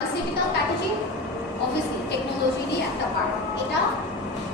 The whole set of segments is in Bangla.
Pharmaceutical packaging obviously technology নিয়ে একটা পার্ট। এটা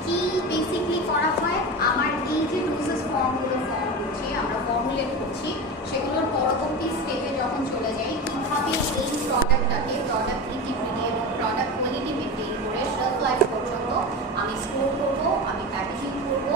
কি বেসিক্যালি করা হয়, আমার এই যে ডোজেস ফর্মগুলো ফর্ম করছি, আমরা ফর্মুলেট করছি, সেগুলোর পরবর্তী স্টেপে যখন চলে যাই কীভাবে এই প্রোডাক্টটাকে প্রোডাক্ট ইন্টিগ্রিটি এবং প্রোডাক্ট কোয়ালিটি মেনটেন করে শেলফ লাইফ পর্যন্ত আমি স্টোর করব, আমি প্যাকেজিং করব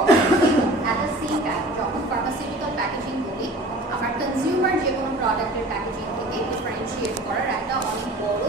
এবং অ্যাট দ্য সেম টাইম যখন ফার্মাসিউটিক্যাল প্যাকেজিং বলি আমার কনজিউমার যে কোনো প্রোডাক্টের প্যাকেজিং থেকে ডিফারেন্সিয়েট করার একটা অনেক বড়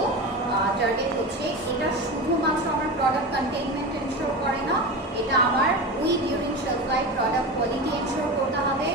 টার্গেট হচ্ছে। এটা শুধুমাত্র আমার প্রোডাক্ট কন্টেইনমেন্ট এনশিওর করে না, এটা আমার ওই during shelf life product quality ensure করতে হবে।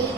এই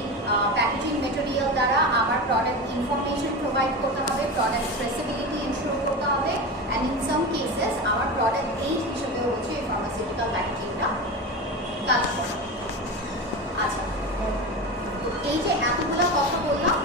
প্যাকেজিং মেটেরিয়াল দ্বারা আমার প্রোডাক্ট ইনফরমেশন প্রোভাইড করতে হবে, প্রোডাক্ট ট্রেসেবিলিটি এনশিওর করতে হবে, অ্যান্ড ইন সাম কেসেস আমার প্রোডাক্ট এইজ হিসেবেও হচ্ছে এই ফার্মাসিউটিক্যাল প্যাকেজিংটা কাজ করে। আচ্ছা, এই যে এতগুলো কথা বললাম,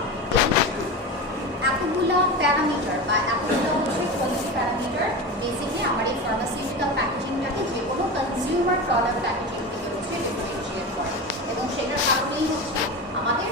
এতগুলো প্যারামিটার বা এতগুলো হচ্ছে কোয়ালিটি প্যারামিটার বেসিক্যালি আমার এই ফার্মাসিউটিক্যাল প্যাকেজিংটাকে যে কোনো কনজিউমার প্রোডাক্ট প্যাকেজিং থেকে হচ্ছে ডিফারেন্সিয়েট করে, এবং সেটার কারণেই হচ্ছে আমাদের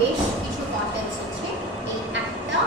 বেশ কিছু কন্টেন্টস হচ্ছে এই একটা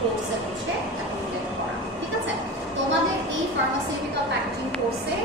কোর্সে হচ্ছে অ্যাকুমুলেট করা। ঠিক আছে, তোমাদের এই ফার্মাসিউটিক্যাল প্যাকেজিং কোর্সে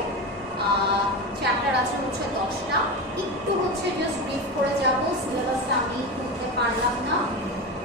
চ্যাপ্টার আছে হচ্ছে 10টা। একটু হচ্ছে জাস্ট ব্রিফ করে যাব, সিলেবাসটা আমি খুলতে পারলাম না,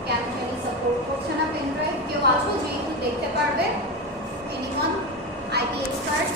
কেন জানি সাপোর্ট করছে না পেন ড্রাইভ। কেউ আছো যে একটু দেখতে পারবে? এনিওয়ান আইটি এক্সপার্ট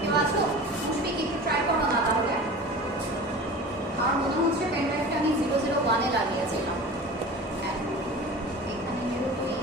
কেউ আছো? মুশফিক একটু ট্রাই করো না তাহলে। আমার মনে হচ্ছে পেন ড্রাইভটা আমি 001-এ লাগিয়েছিলাম। এখানে যেরকমই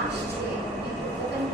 আসছে ওপেন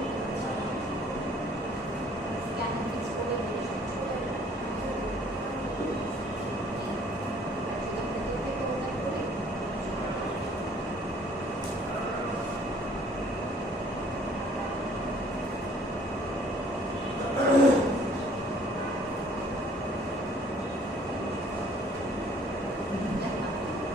স্ক্যান ফিক্স করে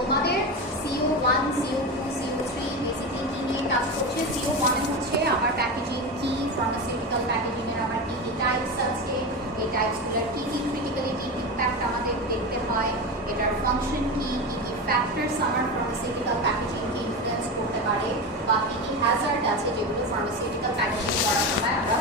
তোমাদের CO1, CO2, CO3 বেসিক্যালি কি নিয়ে কাজ করছে? CO1 হচ্ছে আমার প্যাকেজিং কি, ফার্মাসিউটিক্যাল প্যাকেজিং এর আমার কি কি টাইপস আছে, এই টাইপসগুলোর কি কি ক্রিটিক্যালিটি ইম্প্যাক্ট আমাদের দেখতে হয়, এটার ফাংশন কি, কি কি ফ্যাক্টরস আমার ফার্মাসিউটিক্যাল প্যাকেজিংকে ইনফ্লুয়েন্স করতে পারে, বা কি কি হ্যাজার্ড আছে যেগুলো ফার্মাসিউটিক্যাল প্যাকেজিং করার সময় আমরা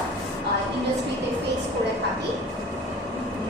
ইন্ডাস্ট্রিতে ফেস করে থাকি,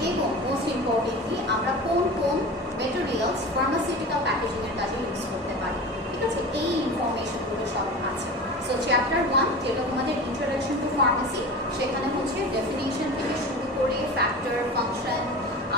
এবং মোস্ট ইম্পর্টেন্টলি আমরা কোন কোন মেটেরিয়ালস ফার্মাসিউটিক্যাল প্যাকেজিং এর কাজে ইউজ করতে পারি। ঠিক আছে, এই ইনফরমেশনগুলো সব আছে। সো চ্যাপ্টার 1 যেটা তোমাদের ইন্ট্রোডাকশন টু ফার্মেসি, সেখানে হচ্ছে ডেফিনিশন থেকে শুরু করে ফ্যাক্টর, ফাংশন,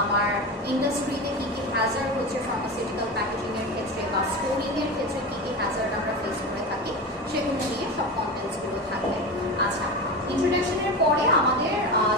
আমার ইন্ডাস্ট্রিতে কী কী হ্যাজার্ড হচ্ছে ফার্মাসিউটিক্যাল প্যাকেজিং এর ক্ষেত্রে বা স্টোরিং এর ক্ষেত্রে কী কী হ্যাজার্ড আমরা ফেস করে থাকি, সেগুলো নিয়ে সব কন্টেন্টসগুলো থাকবে। আচ্ছা, ইন্ট্রোডাকশনের পরে আমাদের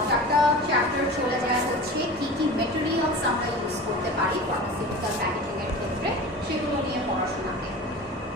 চারটা চ্যাপ্টার চলে যায় হচ্ছে কী কী মেটেরিয়ালস আমরা ইউজ করতে পারি ফার্মাসিউটিক্যাল প্যাকেজিং এর ক্ষেত্রে, সেগুলো নিয়ে পড়াশোনাতে।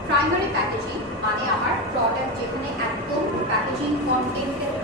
প্রাইমারি প্যাকেজিং মানে আমার প্রোডাক্ট যেখানে একদম প্যাকেজিং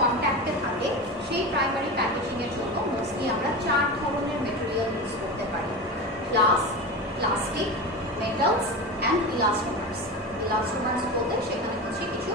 কন্ট্যাক্টে থাকে, সেই প্রাইমারি প্যাকেজিং এর জন্য মোস্টলি আমরা 4 ধরনের মেটেরিয়াল ইউজ করতে পারি: গ্লাস, প্লাস্টিক, মেটালস অ্যান্ড ইলাস্টোমার্স। ইলাস্টোমার্স বলতে সেখানে হচ্ছে কিছু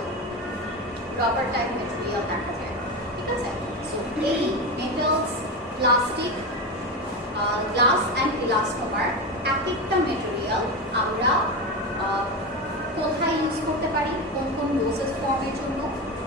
রাবার টাইপ মেটেরিয়াল দেখা যায়। ঠিক আছে, সো এই metals, plastic, glass and elastomer এক একটা মেটেরিয়াল আমরা কোথায় ইউজ করতে পারি, কোন কোন ডোজেস ফর্মের জন্য,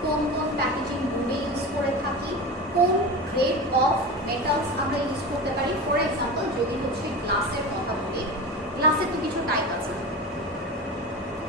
কোন কোন প্যাকেজিং মুডে ইউজ করে থাকি, কোন গ্রেড অফ মেটালস আমরা ইউজ করতে পারি। ফর এক্সাম্পল যদি হচ্ছে গ্লাসের কথা বলি, গ্লাসের তো কিছু টাইপ আছে,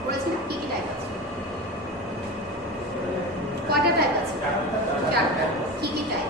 বলেছি না? কী কী টাইপ আছে? কয়টা টাইপ আছে? 4টা। কী কী টাইপ?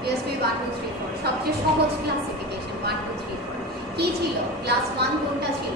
PSP 1 2 3 4 সবচেয়ে সহজ ক্লাসিফিকেশন 1 2 3 4 কি ছিল? ক্লাস 1 কোনটা ছিল?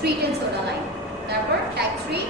ট্রিটেড সোডা লাইম, তারপর টাইপ 3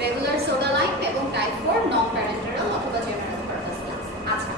রেগুলার সোডা লাইম এবং টাইপ 4 নন প্যারেন্টারাল অথবা জেনারেল পারপাস গ্লাস। আচ্ছা,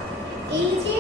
এই যে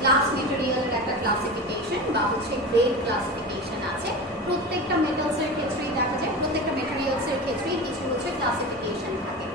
গ্লাস মেটেরিয়ালের একটা ক্লাসিফিকেশন বা হচ্ছে গ্রেড ক্লাসিফিকেশন আছে, প্রত্যেকটা মেটালসের ক্ষেত্রেই দেখা যায়, প্রত্যেকটা মেটেরিয়ালসের ক্ষেত্রেই কিছু হচ্ছে ক্লাসিফিকেশন থাকে।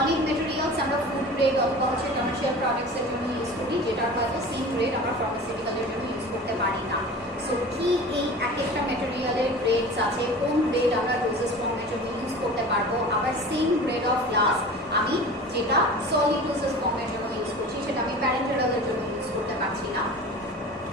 অনেক মেটেরিয়ালস আমরা ফুড গ্রেড অথবা হচ্ছে কমার্শিয়াল প্রোডাক্টসের জন্য ইউজ করি, যেটা হয়তো সি গ্রেড আমরা ফার্মাসিউটিক্যালের জন্য ইউজ করতে পারি না। সো কি এই এক একটা মেটেরিয়ালের গ্রেডস আছে, কোন গ্রেড আমরা ডোজেস ফর্মের জন্য ইউজ করতে পারবো, আবার সেম গ্রেড অফ গ্লাস আমি যেটা সলিড ডোজেস ফর্মের জন্য ইউজ করছি সেটা আমি প্যারেন্টারালের জন্য ইউজ করতে পারছি না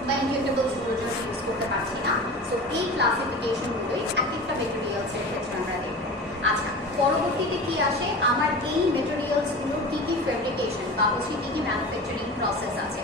বা ইনজেক্টেবলসগুলোর জন্য ইউজ করতে পারছি না। সো এই ক্লাসিফিকেশনগুলোই এক একটা মেটেরিয়ালসের ক্ষেত্রে আমরা দেখব। আচ্ছা, পরবর্তীতে কি আসে, আমার এই মেটেরিয়ালসগুলোর কী কী ফেব্রিকেশন বা হচ্ছে কী কী ম্যানুফ্যাকচারিং প্রসেস আছে।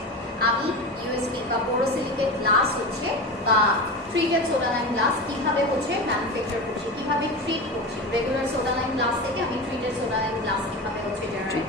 আমি ইউএসপি বা বোরোসিলিকেট গ্লাস হচ্ছে বা ট্রিটেড সোডা লাইম গ্লাস কীভাবে হচ্ছে ম্যানুফ্যাকচার করছি, কীভাবে ট্রিট করছি, রেগুলার সোডা লাইম গ্লাস থেকে আমি ট্রিটেড সোডা লাইম গ্লাস কীভাবে হচ্ছে জেনারেট,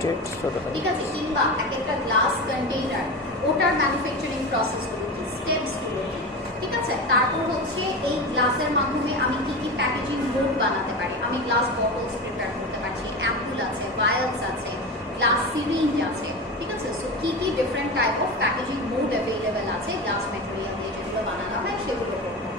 ঠিক আছে, কিংবা এক একটা গ্লাস কন্টেইনার ওটার ম্যানুফ্যাকচারিং প্রসেসগুলো কি, স্টেপসগুলো কি, ঠিক আছে। তারপর হচ্ছে এই গ্লাসের মাধ্যমে আমি কি কি প্যাকেজিং মোড বানাতে পারি, আমি গ্লাস বটলস প্রিপেয়ার করতে পারছি, অ্যাম্পুল আছে, ভায়ালস আছে, গ্লাস সিরিঞ্জ আছে, ঠিক আছে। সো কি কি different type of packaging mode available আছে গ্লাস ম্যাটেরিয়াল দিয়ে যেগুলো বানানো হয় সেগুলো করবো।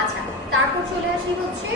আচ্ছা, তারপর চলে আসি হচ্ছে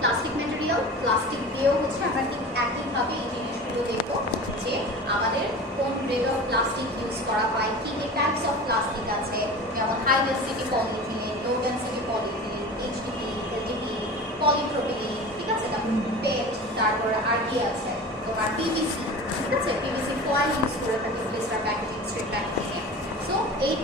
প্লাস্টিক ম্যাটেরিয়াল। প্লাস্টিক দিয়েও হচ্ছে আমরা ঠিক একইভাবে এই জিনিসগুলো দেখবো যে আমাদের কোন গ্রেড অফ প্লাস্টিক ইউজ করা হয়, কী কী টাইপস অফ প্লাস্টিক আছে, যেমন high density polyethylene, low density polyethylene, HDPE, LDPE, polypropylene, ঠিক আছে, তারপর পেট, তারপর আর কি আছে তোমার পিভিসি, ঠিক আছে, পিভিসি ফয়েল ইউজ করে থাকি গ্লিসার প্যাকেজিং, স্ট্রিপ প্যাকেজিংয়ে। সো এই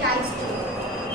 টাইপসগুলো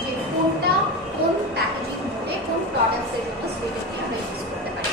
যে কোনটা কোন প্যাকেজিং মোডে কোন প্রোডাক্টসের জন্য সুইটেবলি আমরা ইউজ করতে পারি।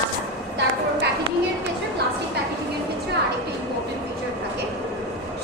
আচ্ছা, তারপর প্যাকেজিংয়ের ক্ষেত্রে, প্লাস্টিক প্যাকেজিংয়ের ক্ষেত্রে আরেকটা ইম্পর্টেন্ট ফিচার থাকে,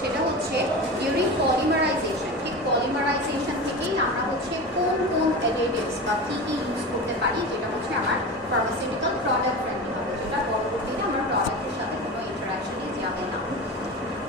সেটা হচ্ছে ডিউরিং পলিমারাইজেশন। ঠিক পলিমারাইজেশন থেকেই আমরা হচ্ছে কোন কোন অ্যাডিটিভস বা কী কী ইউজ করতে পারি, যেটা হচ্ছে আমার ফার্মাসিউটিক্যাল প্রোডাক্ট ফ্রেন্ডলি হবে, যেটা পরবর্তীতে আমার প্রোডাক্টের সাথে কোনো ইন্টারাকশনে যাবে না।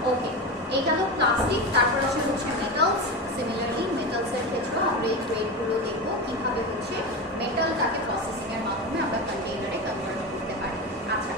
ওকে, এই গেল প্লাস্টিক। তারপর আসে হচ্ছে মেটালস। সিমিলারলি মেটালসের ক্ষেত্রেও আমরা এই গ্রেডগুলো দেখবো কীভাবে হচ্ছে মেটালটাকে প্রসেসিংয়ের মাধ্যমে আমরা কন্টেইনারে কনভার্ট করতে পারি। আচ্ছা,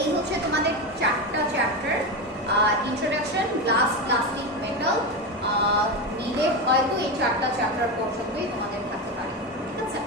এই হচ্ছে তোমাদের চারটা chapter, introduction, glass, plastic, metal, মিলে হয়তো এই চারটা চ্যাপ্টার পর্যন্তই তোমাদের থাকতে পারে, ঠিক আছে।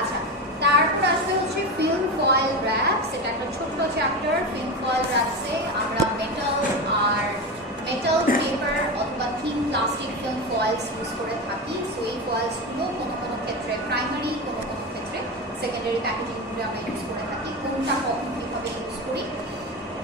আচ্ছা, তারপর আসবে হচ্ছে ফিল্ম ফয়েল র্যাপস। এটা একটা ছোট্ট চ্যাপ্টার। ফিল্ম ফয়েল র্যাপসে আমরা মেটাল আর মেটাল পেপার অথবা thin plastic film foils use করে থাকি। সো এই ফয়েলসগুলো কোনো কোনো ক্ষেত্রে প্রাইমারি, কোনো কোনো ক্ষেত্রে সেকেন্ডারি প্যাকেজিংগুলো আমরা ইউজ করে থাকি। কোনটা কখন কীভাবে ইউজ করি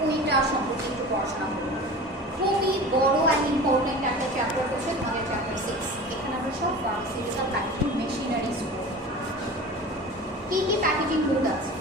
ওইটা সম্পর্কে একটু পড়াশোনা করব। খুবই বড় অ্যান্ড ইম্পর্টেন্ট একটা চ্যাপ্টার হচ্ছে তোমাদের চ্যাপ্টার 6। এখানে আমরা সব ফার্মাসিউটিক্যাল প্যাকেজিং মেশিনারিজ করব। কী কী প্যাকেজিং মোড আছে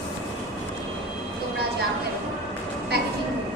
তোমরা জানো এরকম প্যাকেজিং মোড?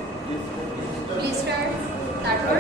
গ্লিসার, তারপর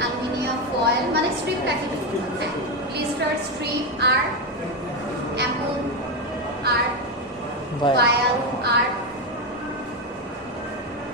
অ্যালুমিনিয়াম ফয়েল মানে স্ট্রিপ প্যাকেজিং, হ্যাঁ, গ্লিসার, স্ট্রিপ, আর অ্যাম্পুল, আর ভায়াল, আর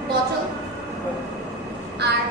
বটল, আর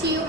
টিউব।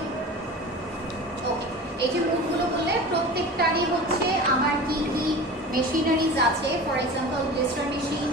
ওকে, এই যে মোডগুলো বললে প্রত্যেকটারই হচ্ছে আমার কি কি মেশিনারিজ আছে। For example blister machine,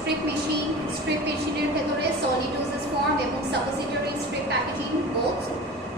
strip machine, strip মেশিনের ভেতরে সলিড ডোজেস ফর্ম এবং suppository strip packaging both.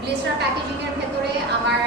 Blister প্যাকেজিংয়ের ভেতরে আমার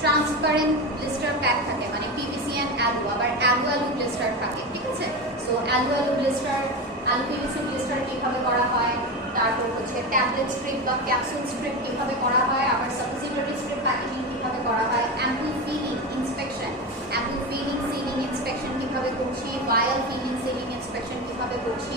ট্রান্সপারেন্ট গ্লিসার প্যাক থাকে, মানে পিভিসি অ্যান্ড অ্যালু, আবার অ্যালু অ্যালু গ্লিসার থাকে, ঠিক আছে। সো অ্যালু অ্যালু গ্লিসার, অ্যালু পিভিসি গ্লিসার কীভাবে করা হয়, তারপর হচ্ছে ট্যাবলেট স্ট্রিপ বা ক্যাপসুল স্ট্রিপ কীভাবে করা হয়, আবার সাপোজিটরি স্ট্রিপ প্যাকেজিং কীভাবে করা হয়, ampoule filling inspection, ampoule filling sealing inspection কীভাবে করছি, ভায়াল ফিলিং সিলিং ইন্সপেকশন কীভাবে করছি,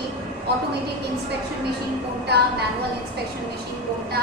অটোমেটিক ইন্সপেকশন মেশিন কোনটা, ম্যানুয়াল ইন্সপেকশন মেশিন কোনটা,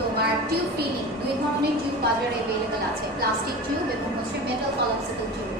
তোমার টিউব ফিলিং, দুই ধরনের টিউব বাজারে অ্যাভেলেবেল আছে, প্লাস্টিক টিউব এবং হচ্ছে মেটাল কলাপসিবল টিউব।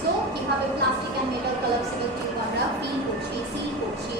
সো কীভাবে plastic and metal collapsible tube আমরা ফিল করছি, সিল করছি।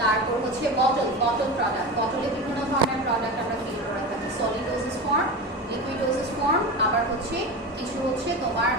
তারপর হচ্ছে বটল, বটল প্রোডাক্ট, বটলে বিভিন্ন ধরনের প্রোডাক্ট আমরা ফিল করে থাকি, solid doses form, liquid doses form, আবার হচ্ছে কিছু হচ্ছে তোমার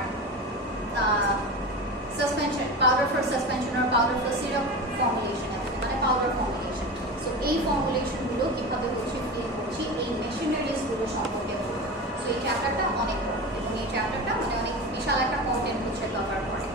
সাসপেনশন, পাউডার ফর সাসপেনশন আর পাউডার ফর সিরাপ ফর্মুলেশন আছে, মানে পাউডার ফর্মুলেশন। সো এই ফর্মুলেশনগুলো কীভাবে হচ্ছে ফিল করছি, এই মেশিনারিজগুলো সম্পর্কে বলবো। সো এই চ্যাপ্টারটা অনেক বড় এবং এই চ্যাপ্টারটা মানে অনেক বিশাল একটা কন্টেন্ট হচ্ছে কভার করে।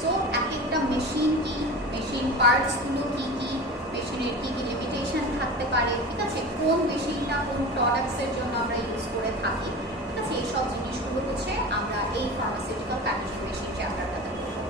সো এক একটা মেশিন কি, মেশিন পার্টসগুলো কি কি, মেশিনের কি কি লিমিটেশন থাকতে পারে, ঠিক আছে, কোন মেশিনটা কোন প্রোডাক্টসের জন্য আমরা ইউজ করে থাকি, ঠিক আছে, এইসব জিনিসগুলো হচ্ছে আমরা এই ফার্মাসিউটিক্যাল প্যাকেজিং মেশিন চ্যাপ্টারটাতে করবো।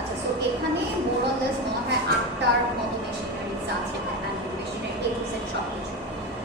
আচ্ছা, সো এখানে মোরালেস মনে হয় 8টার মতো মেশিনারিজ আছে, মেশিনের এ টু জেড সব কিছু।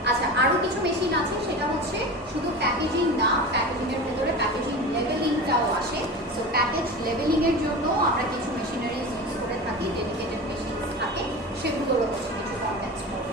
আচ্ছা, আরও কিছু মেশিন আছে, সেটা হচ্ছে শুধু প্যাকেজিং না, প্যাকেজিংয়ের ভেতরে প্যাকেজিং লেবেলিংটাও আসে। সো প্যাকেজ লেবেলিংয়ের জন্য আমরা কিছু মেশিনারিজ ইউজ করে থাকি, ডেডিকেটেড মেশিন থাকে, সেগুলোরও হচ্ছে কিছু কন্টেন্টস করবো।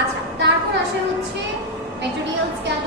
আচ্ছা, তারপর আসে হচ্ছে মেটেরিয়ালস গেল,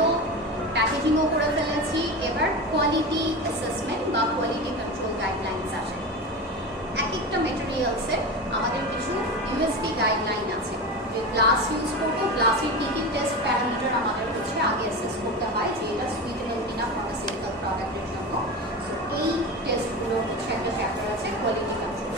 প্যাকেজিংও করে ফেলেছি, এবার কোয়ালিটি অ্যাসেসমেন্ট বা কোয়ালিটি কন্ট্রোল গাইডলাইন্স আসে। এক একটা মেটেরিয়ালসের আমাদের কিছু ইউএসপি গাইডলাইন আছে, যে গ্লাস ইউজ করবো, গ্লাসের কী কী টেস্ট প্যারামিটার আমাদের হচ্ছে আগে অ্যাসেস করতে হয়, যে এটা সুইটেবল কিনা ফার্মাসিউটিক্যাল প্রোডাক্টের জন্য। সো এই টেস্টগুলো হচ্ছে একটা চ্যাপ্টার আছে, কোয়ালিটি কন্ট্রোল।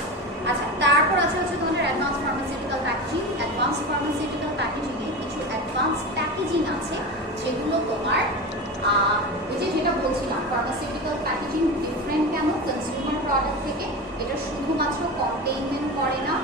আচ্ছা, তারপর আছে হচ্ছে তোমাদের advance pharmaceutical packaging. Advance pharmaceutical প্যাকেজিংয়ে কিছু অ্যাডভান্স প্যাকেজিং আছে, যেগুলো তোমার ওই যে যেটা বলছিলাম, ফার্মাসিউটিক্যাল প্যাকেজিং ডিফারেন্ট কেন কনজিউমার প্রোডাক্ট থেকে, এটা শুধুমাত্র কন্টেইনমেন্ট করে না,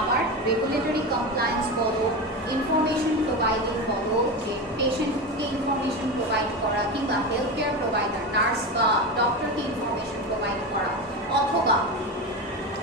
আমার রেগুলেটরি কমপ্লায়েন্স বলো, ইনফরমেশন প্রোভাইডিং বলো, যে পেশেন্টকে ইনফরমেশন প্রোভাইড করা, কিংবা হেলথ কেয়ার প্রোভাইডার নার্স বা ডক্টরকে ইনফরমেশন প্রোভাইড করা, অথবা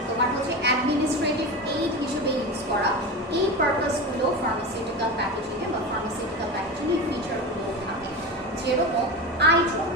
তোমার হচ্ছে অ্যাডমিনিস্ট্রেটিভ এইড হিসেবে ইউজ করা, এই পারপাসগুলো ফার্মাসিউটিক্যাল প্যাকেজিংয়ে বা ফার্মাসিউটিক্যাল প্যাকেজিংয়ে ফিচারগুলো থাকে। যেরকম আই ড্রপ,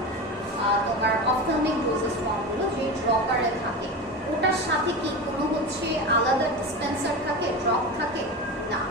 তোমার অপথলমিক ডোজেস ফর্মগুলো যে ড্রপারে থাকে, ওটার সাথে কি কোনো হচ্ছে আলাদা ডিসপেন্সার থাকে, ড্রপ থাকে না,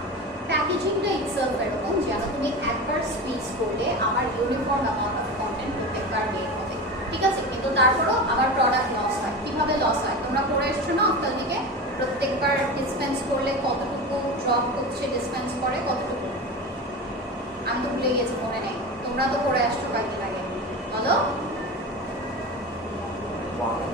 প্যাকেজিংটা ইটসেলফ এরকম যেন তুমি একবার স্কুইজ করলে আমার ইউনিফর্ম অ্যামাউন্ট অফ কন্টেন্ট প্রত্যেকবার বের হবে, ঠিক আছে, কিন্তু তারপরও আমার প্রোডাক্ট লস হয়। কীভাবে লস হয় তোমরা পড়ে এসছো না অপথলমিকে, প্রত্যেকবার ডিসপেন্স করলে কতটুকু ড্রপ হচ্ছে, ডিসপেন্স করে কতটুকু, আমি তো ভুলে গেছি, মনে নেই, তোমরা তো পড়ে আসছো কয়েকদিন আগে, বলো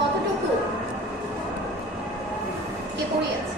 কতটুকু, কে পড়িয়েছে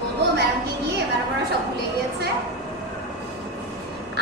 বলবো, ম্যাডামকে গিয়ে ম্যাডামরা সব ভুলে গিয়েছে।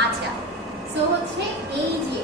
আচ্ছা, সো হচ্ছে এই যে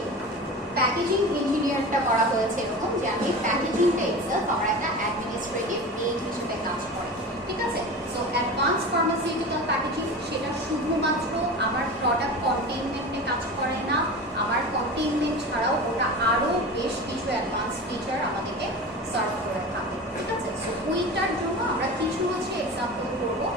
প্যাকেজিং ইঞ্জিনিয়ারটা করা হয়েছে এরকম যে আমি প্যাকেজিংটা ইটসেলফ আমার একটা অ্যাডমিনিস্ট্রেটিভ এইড হিসেবে কাজ করে, ঠিক আছে। সো অ্যাডভান্স ফার্মাসিউটিক্যাল প্যাকেজিং সেটা শুধুমাত্র আমার প্রোডাক্ট কন্টেইনমেন্টে কাজ করে না, আমার কন্টেইনমেন্ট ছাড়াও ওটা আরও বেশ কিছু অ্যাডভান্স ফিচার আমাদেরকে সার্ভ করে থাকে, ঠিক আছে। সো ওইটার জন্য আমরা কিছু হচ্ছে এক্সাম্পল করবো,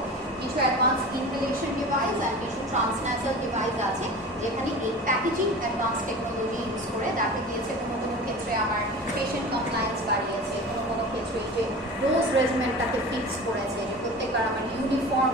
কিছু অ্যাডভান্স ইনহেলেশন ডিভাইস আর কিছু ট্রান্সন্যাসাল ডিভাইস আছে, যেখানে এই প্যাকেজিং অ্যাডভান্স টেকনোলজি ইউজ করে দেখা গিয়েছে কোনো কোনো ক্ষেত্রে আমার পেশেন্ট কমপ্লায়েন্স বাড়িয়েছে, কোনো কোনো ক্ষেত্রে যে ডোজ রেজিমেন্টটাকে ফিক্স করেছে, যে প্রত্যেকবার আমার ইউনিফর্ম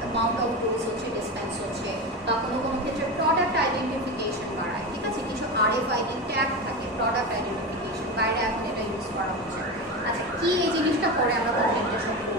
অ্যামাউন্ট অফ ডোজ হচ্ছে ডিসপেন্স হচ্ছে, বা কোনো কোনো ক্ষেত্রে প্রোডাক্ট আইডেন্টিফিকেশন বাড়ায়, ঠিক আছে, কিছু RFID ট্যাগ থাকে প্রোডাক্ট আইডেন্টিফিকেশন, বাইরে এখন এটা ইউজ করা হচ্ছে। আচ্ছা, কি এই জিনিসটা পরে আমরা প্রেজেন্টেশন করব।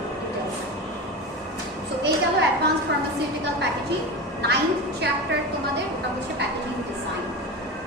সো এই গেল advance pharmaceutical packaging. 9th chapter তোমাদের, ওটা হচ্ছে প্যাকেজিং ডিজাইন।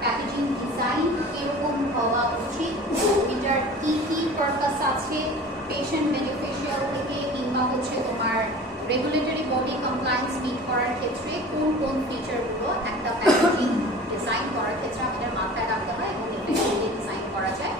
প্যাকেজিং ডিজাইন এরকম হওয়া উচিত, এটার কি কি পারপাস আছে, পেশেন্ট বেনিফিশিয়াল থেকে কিংবা হচ্ছে তোমার রেগুলেটরি বডি কমপ্লায়েন্স মিট করার ক্ষেত্রে কোন কোন ফিচারগুলো একটা প্যাকেজিং ডিজাইন করার ক্ষেত্রে আমাদের মাথায় রাখতে হয় এবং এফেক্টিভলি ডিজাইন করা যায়,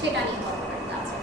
সেটা নিয়ে কথা বলতে আছে।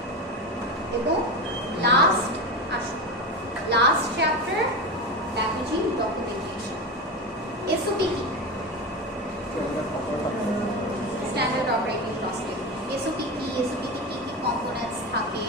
এবং last chapter packaging documentation. SOP কি? Standard operating procedure. SOP কি, SOP তে কি কি কম্পোনেন্টস থাকে,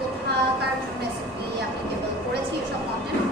কোথাকার জন্য SOP অ্যাপ্লিকেবল, করেছি এসব কন্টেন্ট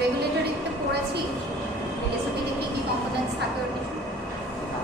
রেগুলেটরিতে পড়েছি, SOP তে কি কি কম্পোনেন্টস থাকে ওর কিছু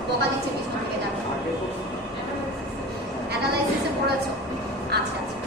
বকা দিচ্ছে পিছন থেকে, দেখো অ্যানালাইসিসে পড়েছো। আচ্ছা আচ্ছা,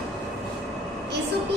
SOP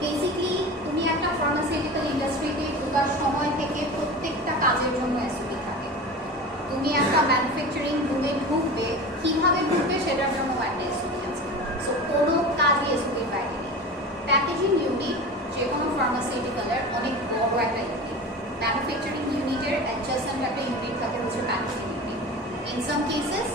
বেসিকলি তুমি একটা ফার্মাসিউটিক্যাল ইন্ডাস্ট্রিতে ঢোকার সময় থেকে প্রত্যেকটা কাজের জন্য SOP থাকে। তুমি একটা ম্যানুফ্যাকচারিং রুমে ঢুকবে, কীভাবে ঢুকবে সেটার জন্য একটা SOP আছে। সো কোনো কাজই SOP বাইরে নেই। প্যাকেজিং ইউনিট যে কোনো ফার্মাসিউটিক্যালের অনেক বড় একটা ইউনিট, ম্যানুফ্যাকচারিং ইউনিটের অ্যাডজাসেন্ট একটা ইউনিট থাকে হচ্ছে packaging unit. In some cases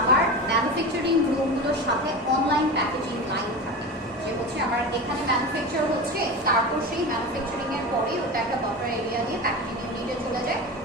আবার ম্যানুফ্যাকচারিং রুমগুলোর সাথে অনলাইন প্যাকেজিং লাইন থাকে, যে হচ্ছে আমার এখানে ম্যানুফ্যাকচার হচ্ছে, তারপর সেই ম্যানুফ্যাকচারিং এর পরে ওটা একটা বাফার এরিয়া দিয়ে প্যাকেজিং ইউনিটে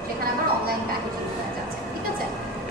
সেখানে আবার অনলাইন প্যাকেজিং হয়ে যাচ্ছে, ঠিক আছে?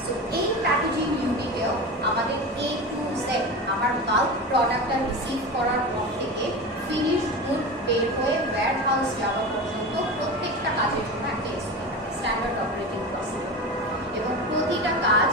সো এই প্যাকেজিং ইউনিটেও আমাদের A to Z আমার বাল্ক প্রোডাক্টটা রিসিভ করার পর থেকে ফিনিশ গুড বের হয়ে ওয়্যার হাউস যাওয়া পর্যন্ত প্রত্যেকটা কাজের জন্য একটা SOP থাকে, স্ট্যান্ডার্ড অপারেটিং প্রসিডিউর, এবং প্রতিটা কাজ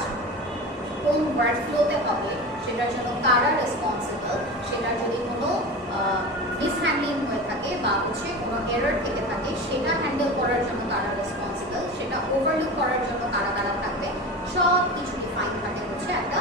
কোন ওয়ার্কফ্লোতে হবে, সেটার জন্য কারা রেসপন্সিবল, সেটার যদি কোনো মিসহ্যান্ডলিং হয়ে থাকে বা হচ্ছে কোনো এরর থেকে থাকে, সেটা হ্যান্ডেল করার জন্য কারা রেসপন্সিবল, সেটা ওভারলুক করার জন্য কারা কারা থাকবে, সব কিছু ডিফাইন থাকে হচ্ছে একটা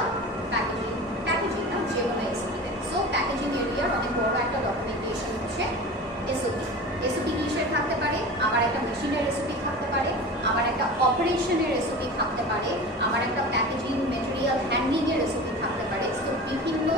প্যাকেজিং না যে কোনো এসওপিতে। সো প্যাকেজিং এরিয়ার অনেক বড় একটা ডকুমেন্টেশন হচ্ছে এসওপি। এসওপি কিসের থাকতে পারে? আমার একটা মেশিনের এসওপি থাকতে পারে, আমার একটা অপারেশনের এসওপি থাকতে পারে, আমার একটা প্যাকেজিং মেটেরিয়াল হ্যান্ডলিং এর এসওপি থাকতে পারে। সো বিভিন্ন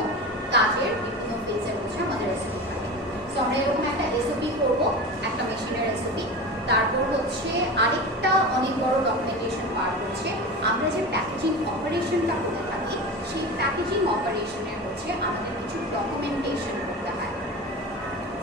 কাজের বিভিন্ন ফেজের হচ্ছে আমাদের এসওপি থাকে। সো আমরা এরকম একটা এসওপি করব, একটা মেশিনের এসওপি। তারপর হচ্ছে আরেকটা অনেক বড় ডকুমেন্টেশন পার্ট হচ্ছে আমরা যে প্যাকেজিং অপারেশনটা করে থাকি, সেই প্যাকেজিং অপারেশনের হচ্ছে আমাদের কিছু ডকুমেন্টেশন করতে হয়।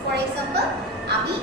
ফর এক্সাম্পল, আমি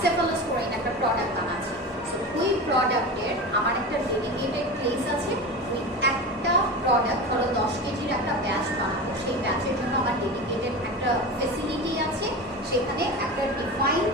সেফালোস্পোরিন একটা প্রোডাক্ট বানাচ্ছি। সো ওই প্রোডাক্টের আমার একটা ডেডিকেটেড প্লেস আছে। ওই একটা প্রোডাক্ট ধরো 10 কেজির একটা ব্যাচ বানাবো, সেই ব্যাচের জন্য আমার ডেডিকেটেড একটা ফেসিলিটি আছে। সেখানে একটা ডিফাইন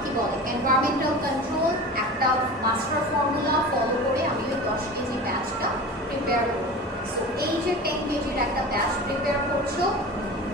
কি বলে এনভায়রনমেন্টাল কন্ট্রোল, একটা মাস্টার ফর্মুলা ফলো করে আমি ওই 10 কেজি ব্যাচটা প্রিপেয়ার করব। সো এই যে 10 কেজির একটা ব্যাচ প্রিপেয়ার করছো,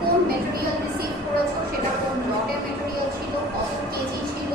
কোন মেটেরিয়াল রিসিভ করেছো, সেটা কোন লটের মেটেরিয়াল ছিল, কত কেজি ছিল,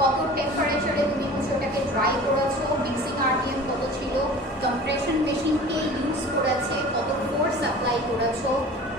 কত টেম্পারেচারে তুমি হচ্ছে ওটাকে ড্রাই করেছো, মিক্সিং আরপিএম কত ছিল, কম্প্রেশন মেশিন কে ইউজ করেছে, কত ফোর্স অ্যাপ্লাই করেছো,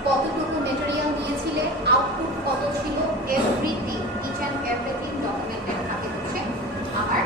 কতটুকু মেটেরিয়াল নিয়েছিলে, আউটপুট কত ছিল, everything each and everything documented থাকে হচ্ছে আমার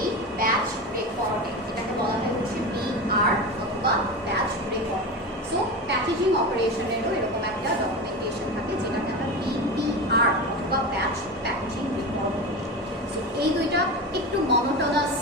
এই ব্যাচ রেকর্ডে, যেটাকে বলা হয় হচ্ছে BR অথবা ব্যাচ রেকর্ড। সো প্যাকেজিং অপারেশনেরও এরকম একটা ডকুমেন্টেশন থাকে, যেটাকে আমরা BPR অথবা ব্যাচ প্যাকেজিং রেকর্ড বলি। সো এই দুইটা একটু মনোটোনাস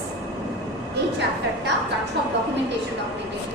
এই চ্যাপ্টারটা, কারণ সব ডকুমেন্টেশন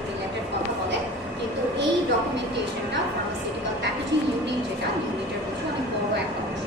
রিলেটেড কথা বলে, কিন্তু এই ডকুমেন্টেশনটা ফার্মাসিউটিক্যাল প্যাকেজিং ইউনিট, যেটা ইউনিটের হচ্ছে অনেক বড় একটা অংশ।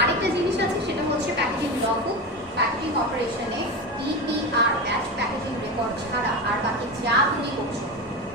আরেকটা জিনিস আছে, সেটা হচ্ছে প্যাকেজিং লগবুক। প্যাকেজিং অপারেশনে BPR ব্যাচ প্যাকেজিং রেকর্ড ছাড়া আর বাকি যা তুমি করছো,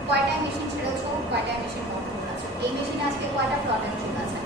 কয়টায় মেশিন ছেড়েছো, কয়টায় মেশিন বন্ধ করেছো, এই মেশিনে আজকে কয়টা প্রোডাক্ট চলেছে,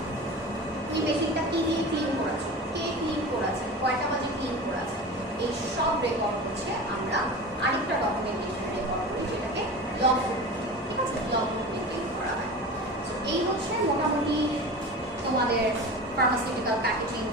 এই মেশিনটা কি দিয়ে ক্লিন করেছো, কে ক্লিন করেছে, কয়টা বাজে ক্লিন করেছে, এই সব রেকর্ড হচ্ছে আমরা আরেকটা ডকুমেন্টেশন রেকর্ড করি, যেটাকে লগবুক, ঠিক আছে, লগবুক মেনটেন করা হয়। সো এই হচ্ছে মোটামুটি তোমাদের ফার্মাসিউটিক্যাল প্যাকেজিং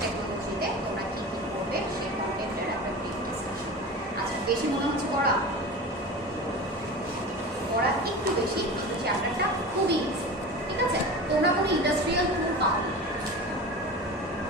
টেকনোলজিতে তোমরা কি কি করবে সেই কন্টেন্টের একটা ব্রিফ ডিসকাশন। আচ্ছা, বেশি মনে হচ্ছে পড়া একটু বেশি, কিন্তু চ্যাপ্টারটা খুবই ইজি, ঠিক আছে? তোমরা কোনো ইন্ডাস্ট্রিয়াল টুল পাও?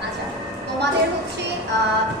আচ্ছা, তোমাদের হচ্ছে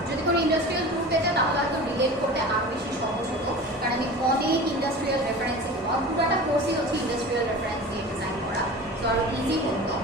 যদি কোনো ইন্ডাস্ট্রিয়াল টুল পেতে, তাহলে হয়তো রিলেট করতে আরও বেশি সহজ হতো, কারণ আমি অনেক ইন্ডাস্ট্রিয়াল রেফারেন্স পুরোটা কোর্সই হচ্ছে ইন্ডাস্ট্রিয়াল রেফারেন্স দিয়ে ডিজাইন করা, তো আরও ইজি হতো।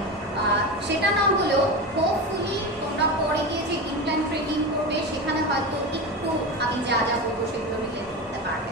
সেটা না হলেও হোপফুলি তোমরা পরে গিয়ে যে ইনলাইন ট্রেনিং করবে, সেখানে হয়তো একটু আমি যা যা বলবো সেগুলো রিলেট করতে পারবে,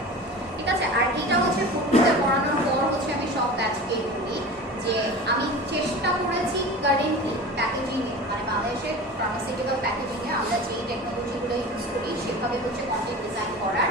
ঠিক আছে? আর এটা হচ্ছে ফুটবলে পড়ানোর পর হচ্ছে আমি সব ব্যাচকে বলি যে আমি চেষ্টা করেছি কারেন্টলি প্যাকেজিংয়ে, মানে বাংলাদেশের ফার্মাসিউটিক্যাল প্যাকেজিংয়ে আমরা যেই টেকনোলজিগুলো ইউজ করি সেভাবে হচ্ছে কন্টেন্ট ডিজাইন করার।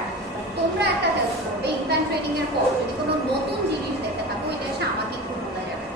তোমরা একটা হেল্প করবে, ইনলাইন ট্রেনিংয়ের পর যদি কোনো নতুন জিনিস দেখতে থাকো, এটা এসে আমাকে একটু বলে যাবে,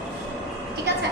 ঠিক আছে?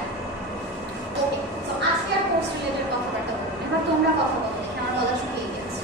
ওকে, তো আজকে আর কোর্স রিলেটেড কথাবার্তা বলবো, এবার তোমরা কথা বলো, দেখে আমার কথা শুকিয়ে গেছে।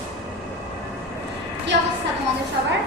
কি অবস্থা তোমাদের সবার?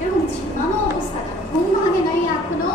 এরকম ঝিমানো অবস্থা কেন? ঘুম ভাঙে নাই এখনো?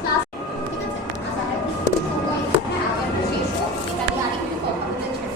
ক্লাস ঠিক আছে? আচ্ছা, আমরা একটু সময় হ্যাঁ আগে একটা শেষ হোক, এটা নিয়ে আরেকটু কথা বলে ছেড়ে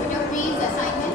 ওইটা প্লিজ অ্যাসাইনমেন্ট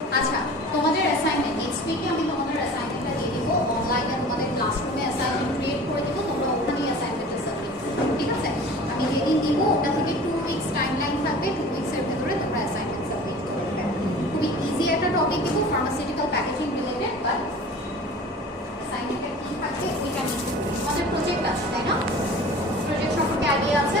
আইডিয়া আছে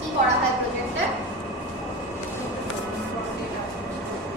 কি করা হয় প্রজেক্টে?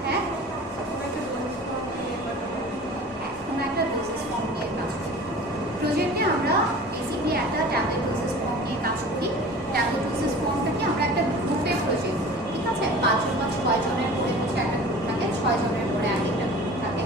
হ্যাঁ, এখন একটা ডোসেস ফর্ম নিয়ে কাজ করি। প্রজেক্টে আমরা বেসিকলি একটা ট্যাবলেট ডোসেস ফর্ম নিয়ে কাজ করি। ট্যাবলেট ডোসেস ফর্মটাকে আমরা একটা গ্রুপে প্রজেক্ট করি, ঠিক আছে? 5 জন বা 6 জনের করে হচ্ছে একটা গ্রুপ থাকে, 6 জনের করে এক একটা গ্রুপ থাকে,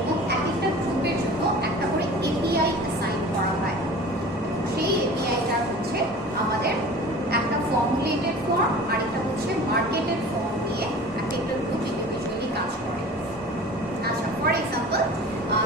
এবং এক একটা গ্রুপের জন্য একটা করে এপিআই অ্যাসাইন করা হয়। সেই এপিআইটা হচ্ছে আমাদের একটা ফর্মুলেটেড ফর্ম আর একটা হচ্ছে মার্কেটেড ফর্ম দিয়ে একটা গ্রুপ ইন্ডিভিজুয়ালি কাজ করে। আচ্ছা, ফর এক্সাম্পল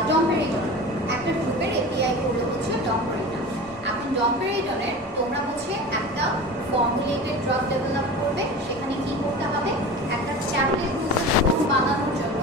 ডমপেরিডন, একটা গ্রুপের এপিআই করলো হচ্ছে ডমপেরিডন। এখন ডমপেরিডনের তোমরা হচ্ছে একটা ফর্মুলেটেড ড্রাগ ডেভেলপ করবে। সেখানে কি করতে হবে? একটা ট্যাবলেট ডোসেজ ফর্ম বানানোর জন্য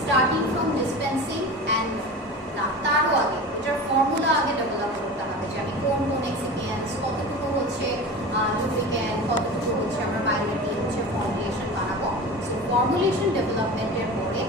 স্টার্টিং ফ্রম ডিসপেন্সিং অ্যান্ড তারও আগে এটার ফর্মুলা আগে ডেভেলপ করতে হবে, যে আমি কোন কোন এক্সিপিয়েন্টস, কতটুকু হচ্ছে লুব্রিক্যান্ট, কতটুকু হচ্ছে আমরা বাইরে দিয়ে হচ্ছে ফর্মুলেশন বানাবো। সো ফর্মুলেশন ডেভেলপমেন্টের পরে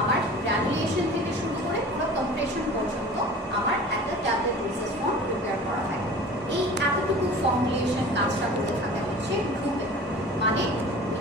আমার গ্র্যানুলেশন থেকে শুরু করে পুরো কম্প্রেশন পর্যন্ত আমার একটা ট্যাবলেট ডোসেজ ফর্ম প্রিপেয়ার করা হয়। এই এতটুকু ফর্মুলেশন কাজটা করে থাকে হচ্ছে গ্রুপে, মানে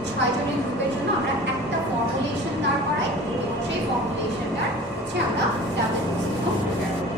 6 জনের গ্রুপের জন্য আমরা একটা ফর্মুলেশন দাঁড় করাই এবং সেই ফর্মুলেশনটার হচ্ছে আমরা ট্যাবলেট ডোসেজ ফর্ম প্রিপেয়ার করি।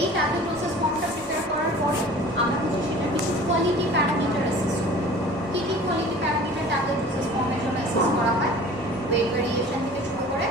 এই ট্যাবলেট ডোসেজ ফর্মটা প্রিপেয়ার করার পরে আমরা হচ্ছে সেটার কিছু কোয়ালিটি প্যারামিটার অ্যাসেস করি। কী কী কোয়ালিটি প্যারামিটার ট্যাবলেট ডোসেজ ফর্মের জন্য অ্যাসেস করা হয়? ওয়েট ভেরিয়েশন থেকে শুরু করে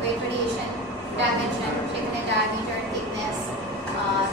ওয়েট ভেরিয়েশন, ডাইমেনশন, সেখানে ডায়ামিটার, থিকনেস,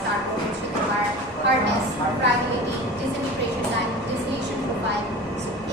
তারপর হচ্ছে তোমার hardness, fragility, disintegration time, dissolution profile.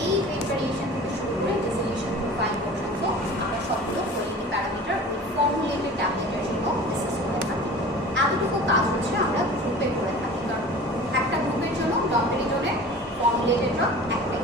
এই ওয়েট ভেরিয়েশন থেকে শুরু করে ডিসলিউশন প্রোফাইল পর্যন্ত আমরা সবগুলো কোয়ালিটি প্যারামিটার ফর্মুলেটেড ট্যাবলেটের জন্য অ্যাসেস করে থাকি। এতটুকু কাজ হচ্ছে আমরা গ্রুপে করে থাকি, কারণ একটা গ্রুপের জন্য ডমপেরিডনের ফর্মুলেটেড ড্রাগ একটাই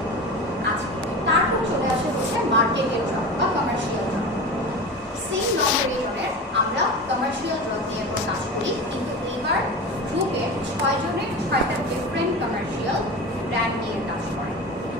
আছে। তারপর চলে আসে হচ্ছে মার্কেটেড ড্রাগ বা কমার্শিয়াল ড্রাগ। সেম ডমপেরিডনের আমরা কমার্শিয়াল ড্রাগ নিয়ে কাজ করি, কিন্তু এবার গ্রুপের 6 জনের 6টা ডিফারেন্ট কমার্শিয়াল ব্র্যান্ড নিয়ে কাজ করে।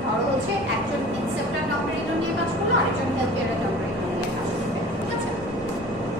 ধরো হচ্ছে একজন ইনসেপ্টার ডমপেরিডন নিয়ে কাজ করলো, আরেকজন হেলথকেয়ারের ডমপেরিডন নিয়ে কাজ করবে, ঠিক আছে?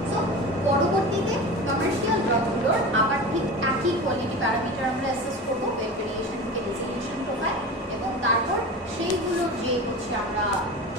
সো পরবর্তীতে কমার্শিয়াল ড্রাগগুলোর আবার ঠিক একই কোয়ালিটি প্যারামিটার আমরা অ্যাসেস করবো, ওয়েট ভেরিয়েশন থেকে ডিসলিউশন প্রোফাইল, এবং তারপর সেইগুলোর যে হচ্ছে আমরা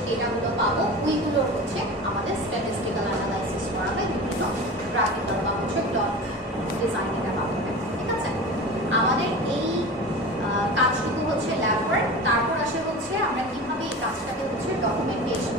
ডেটাগুলো পাবো ওইগুলোর হচ্ছে আমাদের স্ট্যাটিস্টিক্যাল অ্যানালাইসিস করা হয়, বিভিন্ন গ্রাফিক্যাল বা হচ্ছে প্লট ডিজাইনিং এর মাধ্যমে, ঠিক আছে? আমাদের এই কাজটুকু হচ্ছে ল্যাব ওয়ার্ক। তারপর আসে হচ্ছে আমরা কিভাবে এই কাজটাকে হচ্ছে ডকুমেন্টেশন।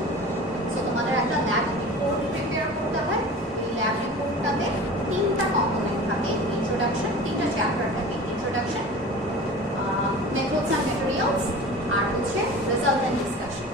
সো তোমাদের একটা ল্যাব রিপোর্ট প্রিপেয়ার করতে হয়। এই ল্যাব রিপোর্টটাতে 3টা কম্পোনেন্ট থাকে। ইন্ট্রোডাকশন, 3টা চ্যাপ্টার থাকে, ইন্ট্রোডাকশন, মেথডস অ্যান্ড ম্যাটেরিয়ালস, আর হচ্ছে রেজাল্ট অ্যান্ড ডিসকাশন।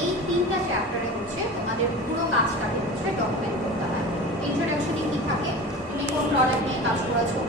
এই 3টা চ্যাপ্টারে হচ্ছে তোমাদের পুরো কাজটাকে হচ্ছে ডকুমেন্ট করতে হয়। ইন্ট্রোডাকশনে কি থাকে? তুমি কোন প্রোডাক্ট নিয়ে কাজ করেছো,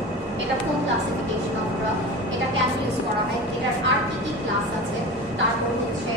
এটা কোন ক্লাসিফিকেশন অফ ড্রাগ, এটা কেন ইউজ করা হয়, এটার আর কি কি ক্লাস আছে, তারপর হচ্ছে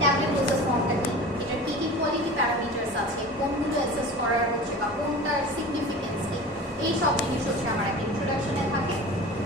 ট্যাবলেট ডোসেজ ফর্মটা কি, এটার কি কি কোয়ালিটি প্যারামিটারস আছে, কোনগুলো অ্যাসেস করার হচ্ছে বা কোনটার সিগনিফিকেন্স কি, এই সব জিনিস হচ্ছে আমার একটা ইন্ট্রোডাকশনে থাকে।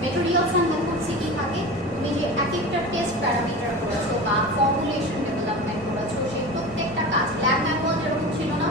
মেটেরিয়ালস অ্যান্ড মেথডসে কি থাকে? তুমি যে এক একটা টেস্ট প্যারামিটার করেছো বা ফর্মুলেশন ডেভেলপমেন্ট করেছো, সেই প্রত্যেকটা কাজ ল্যাব ম্যানুয়াল যেরকম ছিল না,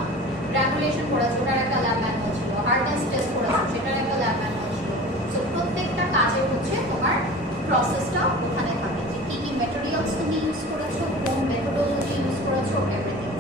গ্র্যানুলেশন করেছো ওটার একটা ল্যাব ম্যানুয়াল ছিল, হার্ডনেস টেস্ট করেছো সেটার একটা ল্যাব ম্যানুয়াল ছিল। সো প্রত্যেকটা কাজে হচ্ছে তোমার প্রসেসটা ওখানে থাকে, যে কী কী মেটেরিয়ালস তুমি ইউজ করেছো, কোন মেথোডোলজি ইউজ করেছো, এভরিথিং।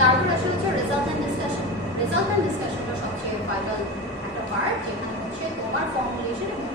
তারপর আসে হচ্ছে result and discussion. Result and ডিসকাশনটা সবচেয়ে ভাইটাল একটা পার্ট, যেখানে হচ্ছে তোমার ফর্মুলেশন এবং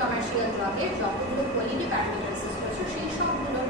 কমার্শিয়াল ড্রাগের যতগুলো কোয়ালিটি প্যারামিটার অ্যাসেস করেছো সেই সবগুলোর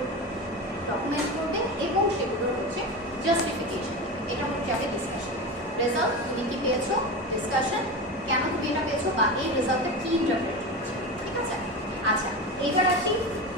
ডকুমেন্ট করবে এবং সেগুলোর হচ্ছে জাস্টিফিকেশন। এটা হচ্ছে আগে ডিসকাশন। রেজাল্ট তুমি কি পেয়েছো, ডিসকাশন কেন তুমি এটা পেয়েছো বা এই রেজাল্টটা কি ইন্টারপ্রেট করছে, ঠিক আছে? আচ্ছা, এবার আসি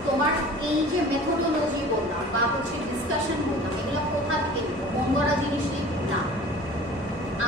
তোমার এই যে মেথোডোলজি বললাম বা হচ্ছে ডিসকাশন বললাম, এগুলো কোথা থেকে নিব? মন গড়া জিনিস নিব না।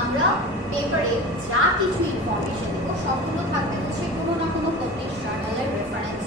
আমরা পেপারে যা কিছু ইনফরমেশন দেবো সবগুলো থাকবে হচ্ছে কোনো না কোনো পাবলিশ জার্নালের রেফারেন্স।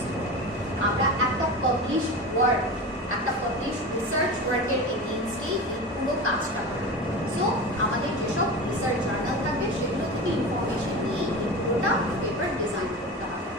আমরা একটা পাবলিশ ওয়ার্ক, একটা পাবলিশ রিসার্চ ওয়ার্কের এগেইনস্টেই এই পুরো কাজটা করি। সো আমাদের যেসব রিসার্চ জার্নাল থাকবে সেগুলো থেকে ইনফরমেশন নিয়েই এই পুরোটা পেপার ডিজাইন করতে হবে,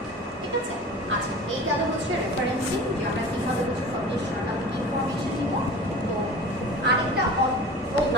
ঠিক আছে? আচ্ছা, এই গেল হচ্ছে রেফারেন্সিং, যে আমরা কীভাবে হচ্ছে পাবলিশ জার্নাল থেকে ইনফরমেশন নিব। তো আরেকটা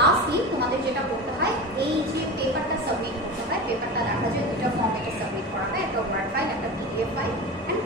লাস্টলি তোমাদের যেটা করতে হয়, এই যে পেপারটা সাবমিট করতে হয়, পেপারটা দেখা যায় দুটো ফর্মেটে সাবমিট করা হয়, একটা ওয়ার্ড ফাইল, একটা পিডিএফ ফাইল, অ্যান্ড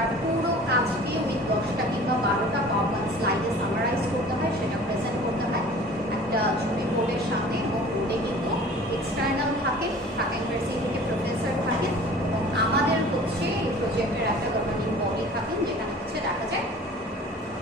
তোমার পুরো কাজকে ওই 10টা কিংবা 12টা পাওয়ার স্লাইডে সামারাইজ করতে হয়, সেটা প্রেজেন্ট করতে হয় একটা ছবি বোর্ডের সামনে। এবং বোর্ডে কিন্তু এক্সটার্নাল থাকে, ঢাকা ইউনিভার্সিটি থেকে প্রফেসর থাকেন, এবং আমাদের হচ্ছে এই প্রজেক্টের একটা গভর্নিং বডি থাকেন, যেখানে হচ্ছে দেখা যায়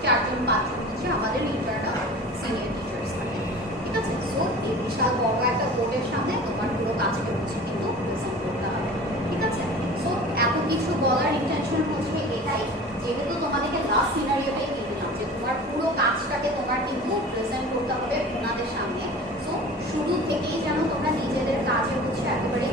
4-5 জন হচ্ছে আমাদের ইন্টারনাল সিনিয়র টিচার্স থাকেন। ঠিক আছে, সো এই বিশাল বড় একটা বোর্ডের সামনে তোমার পুরো কাজকে হচ্ছে কিন্তু প্রেজেন্ট করতে হবে। ঠিক আছে, সো এত কিছু বলার ইন্টেনশন হচ্ছে এটাই, যেহেতু তোমাদেরকে লাস্ট সিনারিওটাই দিয়ে দিলাম যে তোমার পুরো কাজটাকে তোমার কিন্তু প্রেজেন্ট করতে হবে ওনাদের সামনে। সো শুরু থেকেই যেন তোমরা নিজেদের কাজে হচ্ছে একেবারে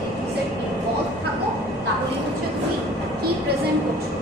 ইনভলভ থাকো, তাহলে হচ্ছে তুমি কি প্রেজেন্ট করছো,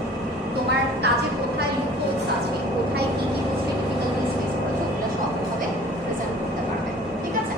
তোমার কাজে কোথায় লুপহোলস আছে, কোথায় কি কি হচ্ছে ডিফিকাল্টিস ফেস করেছো, ওগুলো সবভাবে প্রেজেন্ট করতে পারবে। ঠিক আছে,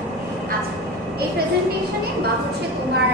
আচ্ছা এই প্রেজেন্টেশনে বা হচ্ছে তোমার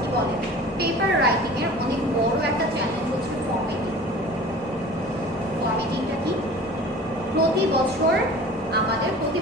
কি বলে পেপার রাইটিং এর অনেক বড় একটা চ্যালেঞ্জ হচ্ছে ফরম্যাটিং। ফরম্যাটিংটা কি? প্রতি বছর আমাদের প্রতি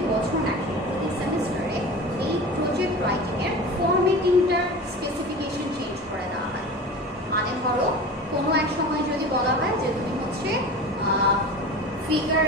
সেমিস্টারে এই প্রজেক্ট রাইটিং এর ফরম্যাটিংটার স্পেসিফিকেশন চেঞ্জ করে দেওয়া হয়। মানে ধরো কোনো এক সময় যদি বলা হয় যে তুমি হচ্ছে ফিগার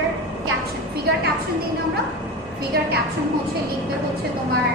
ক্যাপশন দিই না আমরা, ফিগার ক্যাপশন হচ্ছে লিখবে হচ্ছে তোমার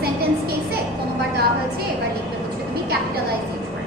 সেন্টেন্স কেসে কোনোবার দেওয়া হয়েছে, এবার লিখবে হচ্ছে তুমি ক্যাপিটালাইজ ইউজ করে।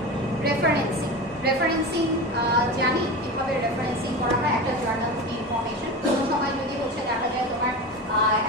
রেফারেন্সিং জানি কিভাবে রেফারেন্সিং করা হয় একটা জার্নাল থেকে ইনফরমেশন। কোনো সময় যদি হচ্ছে দেখা যায় তোমার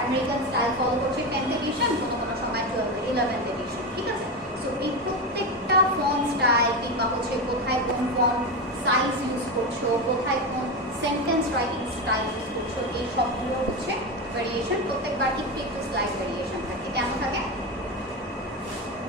আমেরিকান স্টাইল ফলো করছে 10th এডিশন, কোনো সময় 11th এডিশন। ঠিক আছে, সো এই প্রত্যেকটা ফন্ট স্টাইল কিংবা হচ্ছে কোথায় কোন ফন্ট সাইজ ইউজ করছো, কোথায় কোন সেন্টেন্স রাইটিং স্টাইল ইউজ করছো, এই সবগুলো হচ্ছে ভেরিয়েশন। প্রত্যেকবার একটু স্লাইড ভেরিয়েশন থাকে। কেমন থাকে?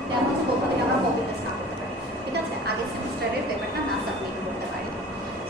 যেমন হচ্ছে কোথাও থেকে আমরা কপি পেস্ট না করতে পারি। ঠিক আছে, আগের সেমিস্টারের পেপারটা না সাবমিট করতে পারি।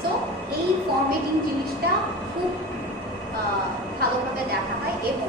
সো এই ফরম্যাটিং জিনিসটা খুব ভালোভাবে দেখা হয়। এবং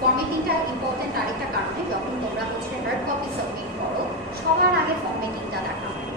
ফরম্যাটিংটা ইম্পর্টেন্ট আরেকটা কারণে, যখন তোমরা হচ্ছে হার্ড কপি সাবমিট করো সবার আগে ফরম্যাটিংটা দেখা হয়।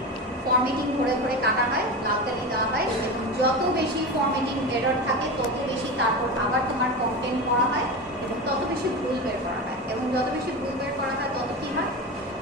ফরম্যাটিং ঘুরে ঘুরে কাটা হয়, লালকালি দেওয়া হয়, এবং যত বেশি ফরম্যাটিং এরর থাকে তত বেশি তারপর আবার তোমার কন্টেন্ট করা হয় এবং তত বেশি ভুল বের করা হয়। এবং যত বেশি ভুল বের করা হয় তত কি হয়,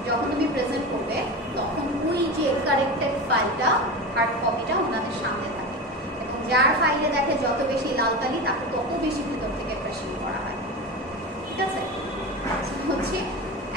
যখন তুমি প্রেজেন্ট করবে তখন ওই যে কারেক্টেড ফাইলটা হার্ড কপিটা ওনাদের সামনে থাকে, এবং যার ফাইলে দেখে যত বেশি লালকালি তাকে তত বেশি ভিতর থেকে প্রেশন করা হয়। ঠিক আছে, হচ্ছে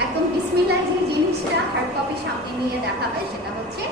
একদম বিসমিল্লাহ যে জিনিসটা হার্ড কপি সামনে নিয়ে দেখা হয় সেটা হচ্ছে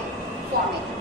ফরম্যাটিং।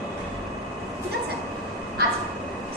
ঠিক আছে, আচ্ছা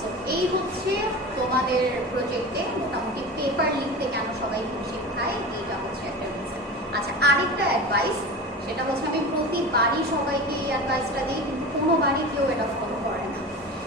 সো এই হচ্ছে তোমাদের প্রজেক্টে মোটামুটি পেপার লিখতে কেন সবাই শেখায়, এইটা হচ্ছে একটা রিজন। আচ্ছা আরেকটা অ্যাডভাইস, সেটা হচ্ছে আমি প্রতিবারই সবাইকে এই অ্যাডভাইসটা দিই, কিন্তু কোনোবারই কেউ এটা ফলো করে না।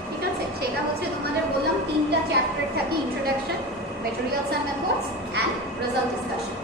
ঠিক আছে, সেটা হচ্ছে তোমাদের বললাম 3টা চ্যাপ্টার থাকে, introduction, materials and methods and result discussion.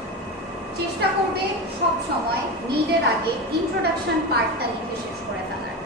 চেষ্টা করবে সব সময় নিডের আগে ইন্ট্রোডাকশন পার্টটা লিখে শেষ করে ফেলার।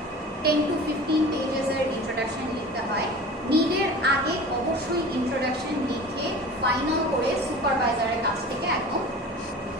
10 to 15 পেজেসের ইন্ট্রোডাকশন লিখতে হয়। নিডের আগে অবশ্যই ইন্ট্রোডাকশন লিখে ফাইনাল করে সুপারভাইজারের কাছ থেকে একদম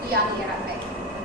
নিয়ে রাখবে,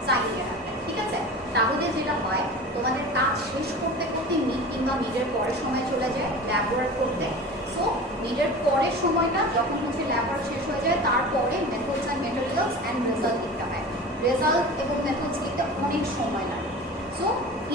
সাইন নিয়ে রাখবে। ঠিক আছে, তাহলে যেটা হয় তোমাদের কাজ শেষ করতে করতে মিড কিংবা মিডের পরের সময় চলে যায় ল্যাব ওয়ার্ক করতে। সো মিডের পরের সময়টা যখন হচ্ছে ল্যাব ওয়ার্ক শেষ হয়ে যায় তারপরে methods and materials and result লিখতে হয়। রেজাল্ট এবং মেথডস লিখতে অনেক সময় লাগে। সো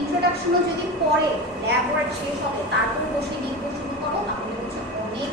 ইন্ট্রোডাকশনও যদি পরে ল্যাব ওয়ার্ক শেষ হবে তারপরে বসে লিখতে শুরু করো, তাহলে হচ্ছে অনেক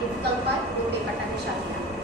ডিফিকাল্ট হয় পুরো পেপারটাকে সাজিয়ে আনতে।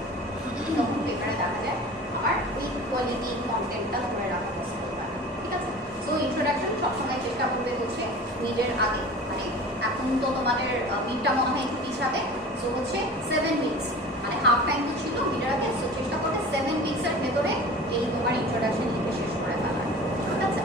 তখন পেপারে দেখা যায় আমার ওই কোয়ালিটি কন্টেন্টটা ধরে রাখা পসিবল হয় না। ঠিক আছে, সো ইন্ট্রোডাকশন সবসময় চেষ্টা করবে হচ্ছে মিডের আগে, মানে এখন তো তোমাদের মিডটা মনে হয় একটু পিছাবে, সো হচ্ছে 7 উইকস, মানে হাফ টাইম তো ছিল মিডের আগে। সো চেষ্টা করবে 7 উইকসের ভেতরে এই তোমার ইন্ট্রোডাকশন লিখে শেষ করে ফেলার। ঠিক আছে,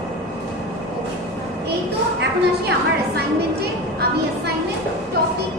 ওকে এই তো এখন আসি আমার অ্যাসাইনমেন্টে। আমি অ্যাসাইনমেন্ট টপিক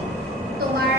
তোমার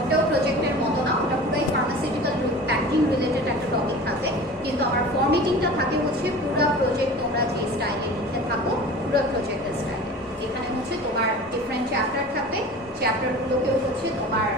ওটাও প্রজেক্টের মতো না, ওটা পুরোই ফার্মাসিউটিক্যাল প্যাকেজিং রিলেটেড একটা টপিক থাকে, কিন্তু আমার ফরম্যাটিংটা থাকে হচ্ছে পুরো প্রজেক্ট তোমরা যে স্টাইলে লিখে থাকো পুরো প্রজেক্টের স্টাইলে। এখানে হচ্ছে তোমার ডিফারেন্ট চ্যাপ্টার থাকবে, চ্যাপ্টারগুলোকেও হচ্ছে তোমার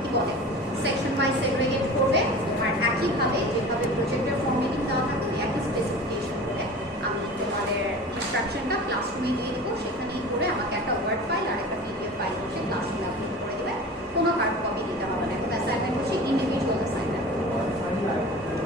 কি বলে সেকশন ওয়াইজ সেগ্রেগেট করবে। আর একইভাবে যেভাবে প্রজেক্টের ফরম্যাটিং দেওয়া থাকে একটা স্পেসিফিকেশন করে আমি তোমাদের ইনস্ট্রাকশনটা ক্লাসরুমে দিয়ে দেবো, সেখানেই করে আমাকে একটা ওয়ার্ড ফাইল আর একটা পিডিএফ ফাইল হচ্ছে ক্লাসরুমে আপলোড করে দেবে। কোনো হার্ড কপি দিতে হবে না। এখন অ্যাসাইনমেন্ট হচ্ছে ইন্ডিভিজুয়াল অ্যাসাইনমেন্ট,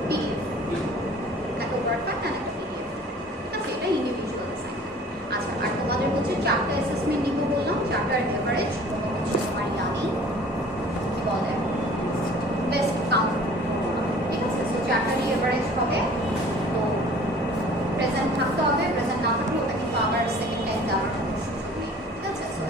পিডিএফ, একটা ওয়ার্ড ফাইল আর একটা পিডিএফ। ঠিক আছে, এটা ইন্ডিভিজুয়াল অ্যাসাইনমেন্ট। আচ্ছা আর তোমাদের হচ্ছে 4টা অ্যাসেসমেন্ট নিব বললাম, 4টার এভারেজ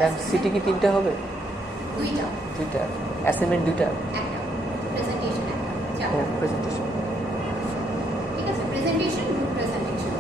ম্যাম সিটি কি 3টা হবে? দুইটা 2টা অ্যাসাইনমেন্ট 2টা একটা প্রেজেন্টেশন একটা ও চারটা প্রেজেন্টেশন ঠিক আছে প্রেজেন্টেশন গ্রুপ প্রেজেন্টেশন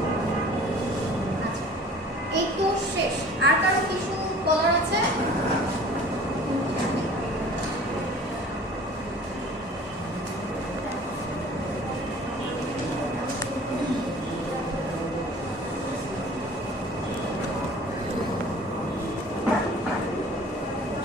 আচ্ছা এই তো শেষ আর কারো কিছু বলার আছে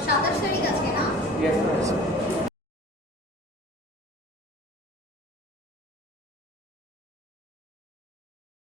সাতাশ তারিখ আছে না ইয়েস